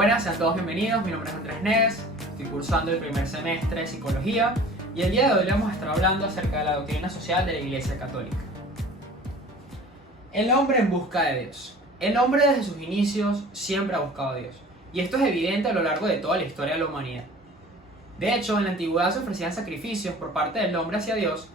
Buenas, sean todos bienvenidos. Mi nombre es Andrés Neves, estoy cursando el primer semestre de Psicología y el día de hoy vamos a estar hablando acerca de la doctrina social de la Iglesia Católica. El hombre en busca de Dios. El hombre desde sus inicios siempre ha buscado a Dios, y esto es evidente a lo largo de toda la historia de la humanidad. De hecho, en la antigüedad se ofrecían sacrificios por parte del hombre hacia Dios,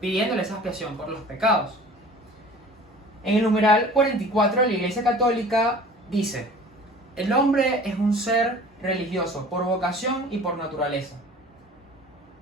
pidiéndole esa expiación por los pecados. En el numeral 44 de la Iglesia Católica dice: el hombre es un ser religioso por vocación y por naturaleza.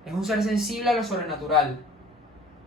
Es un ser sensible a lo sobrenatural,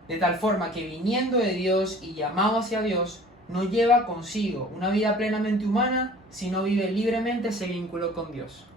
de tal forma que viniendo de Dios y llamado hacia Dios, no lleva consigo una vida plenamente humana, sino vive libremente ese vínculo con Dios.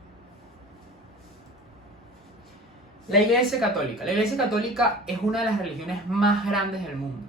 La Iglesia Católica. La Iglesia Católica es una de las religiones más grandes del mundo.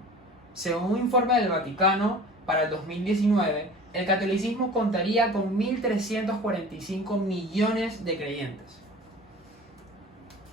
Según un informe del Vaticano para el 2019, el catolicismo contaría con 1.345 millones de creyentes.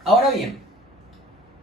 Ahora bien,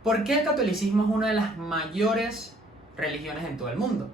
¿por qué el catolicismo es una de las mayores religiones en todo el mundo?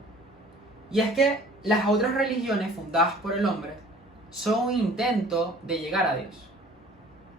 Y es que las otras religiones fundadas por el hombre son un intento de llegar a Dios.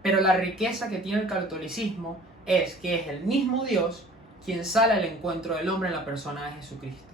Pero la riqueza que tiene el catolicismo es que es el mismo Dios quien sale al encuentro del hombre en la persona de Jesucristo.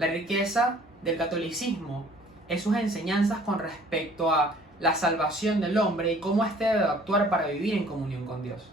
La riqueza del catolicismo es sus enseñanzas con respecto a la salvación del hombre y cómo éste debe actuar para vivir en comunión con Dios.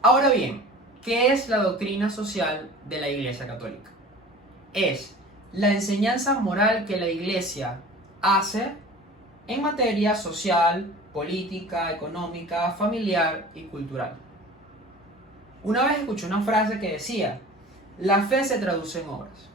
Ahora bien, ¿qué es la doctrina social de la Iglesia Católica? Es la enseñanza moral que la Iglesia hace en materia social, política, económica, familiar y cultural. Una vez escuché una frase que decía: la fe se traduce en obras.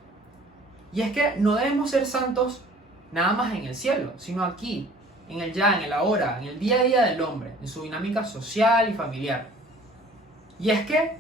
Y es que no debemos ser santos nada más en el cielo, sino aquí, en el ya, en el ahora, en el día a día del hombre, en su dinámica social y familiar. Y es que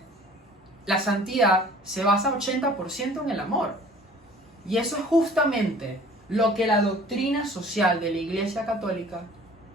la santidad se basa 80% en el amor. Y eso es justamente lo que la doctrina social de la Iglesia Católica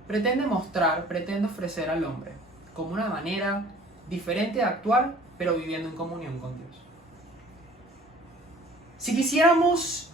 pretende mostrar, pretende ofrecer al hombre, como una manera diferente de actuar, pero viviendo en comunión con Dios. Si quisiéramos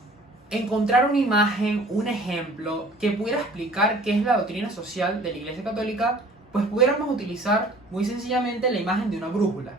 encontrar una imagen, un ejemplo que pudiera explicar qué es la doctrina social de la Iglesia Católica, pues pudiéramos utilizar muy sencillamente la imagen de una brújula.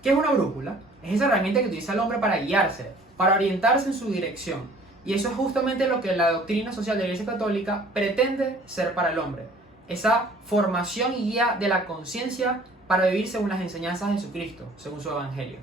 ¿Qué es una brújula? Es esa herramienta que utiliza el hombre para guiarse, para orientarse en su dirección. Y eso es justamente lo que la doctrina social de la Iglesia Católica pretende ser para el hombre. Esa formación y guía de la conciencia para vivir según las enseñanzas de Jesucristo, según su Evangelio.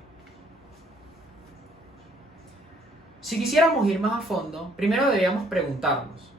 Si quisiéramos ir más a fondo, primero deberíamos preguntarnos: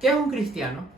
¿qué es un cristiano?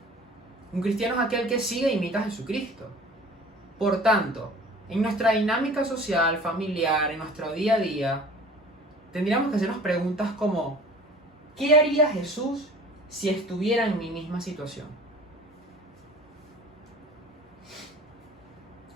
Un cristiano es aquel que sigue e imita a Jesucristo. Por tanto, en nuestra dinámica social, familiar, en nuestro día a día, tendríamos que hacernos preguntas como: ¿qué haría Jesús si estuviera en mi misma situación?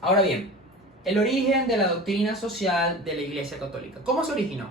Ahora bien, el origen de la doctrina social de la Iglesia Católica. ¿Cómo se originó?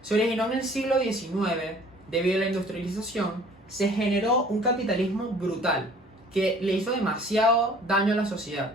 Se originó en el siglo XIX. Debido a la industrialización, se generó un capitalismo brutal que le hizo demasiado daño a la sociedad,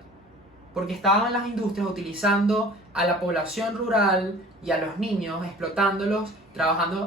porque estaban las industrias utilizando a la población rural y a los niños, explotándolos,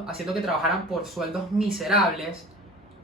haciendo que trabajaran por sueldos miserables,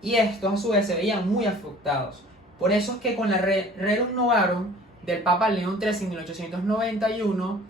y estos a su vez se veían muy afectados. Por eso es que con la Rerum Novarum del Papa León XIII en 1891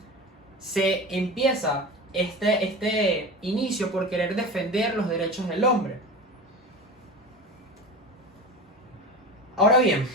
se empieza este inicio por querer defender los derechos del hombre. Ahora bien,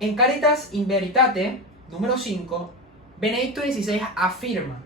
en Caritas in Veritate, número 5, Benedicto XVI afirma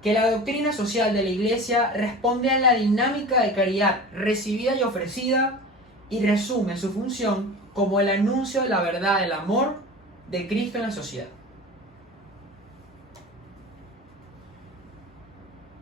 que la doctrina social de la Iglesia responde a la dinámica de caridad recibida y ofrecida y resume su función como el anuncio de la verdad del amor de Cristo en la sociedad.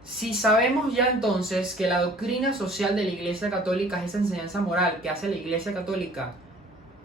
Si sabemos ya entonces que la doctrina social de la Iglesia Católica es esa enseñanza moral que hace la Iglesia Católica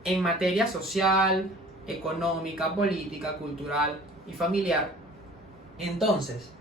en materia social, económica, política, cultural y familiar, entonces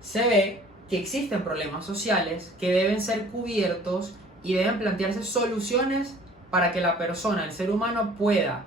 se ve que existen problemas sociales que deben ser cubiertos y deben plantearse soluciones para que la persona, el ser humano, pueda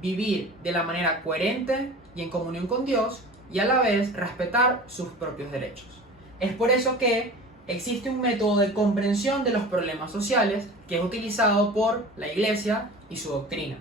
vivir de la manera coherente y en comunión con Dios y a la vez respetar sus propios derechos. Es por eso que existe un método de comprensión de los problemas sociales que es utilizado por la Iglesia y su doctrina.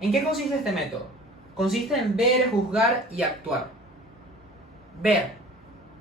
¿En qué consiste este método? Consiste en ver, juzgar y actuar. Ver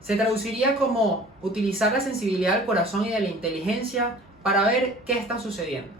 se traduciría como utilizar la sensibilidad del corazón y de la inteligencia para ver qué está sucediendo.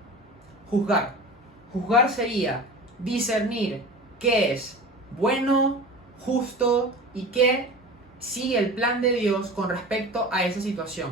Juzgar. Juzgar sería discernir qué es bueno, justo y qué sigue el plan de Dios con respecto a esa situación.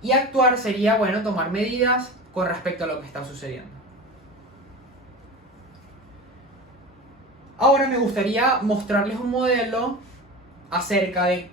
Y actuar sería, bueno, tomar medidas con respecto a lo que está sucediendo. Ahora me gustaría mostrarles un modelo acerca de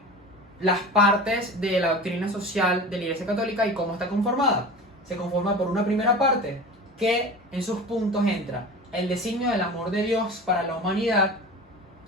las partes de la doctrina social de la Iglesia Católica y cómo está conformada. Se conforma por una primera parte que en sus puntos entra el designio del amor de Dios para la humanidad,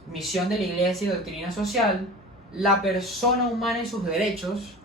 misión de la Iglesia y doctrina social, la persona humana y sus derechos,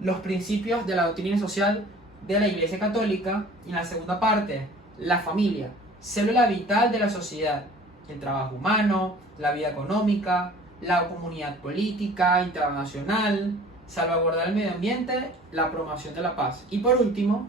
los principios de la doctrina social de la Iglesia Católica, y en la segunda parte, la familia, célula vital de la sociedad, el trabajo humano, la vida económica, la comunidad política, internacional, salvaguardar el medio ambiente, la promoción de la paz. Y por último,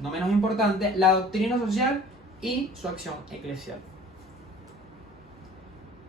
no menos importante, la doctrina social y su acción eclesial.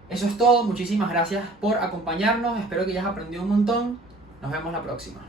Eso es todo, muchísimas gracias por acompañarnos, espero que hayas aprendido un montón, nos vemos la próxima.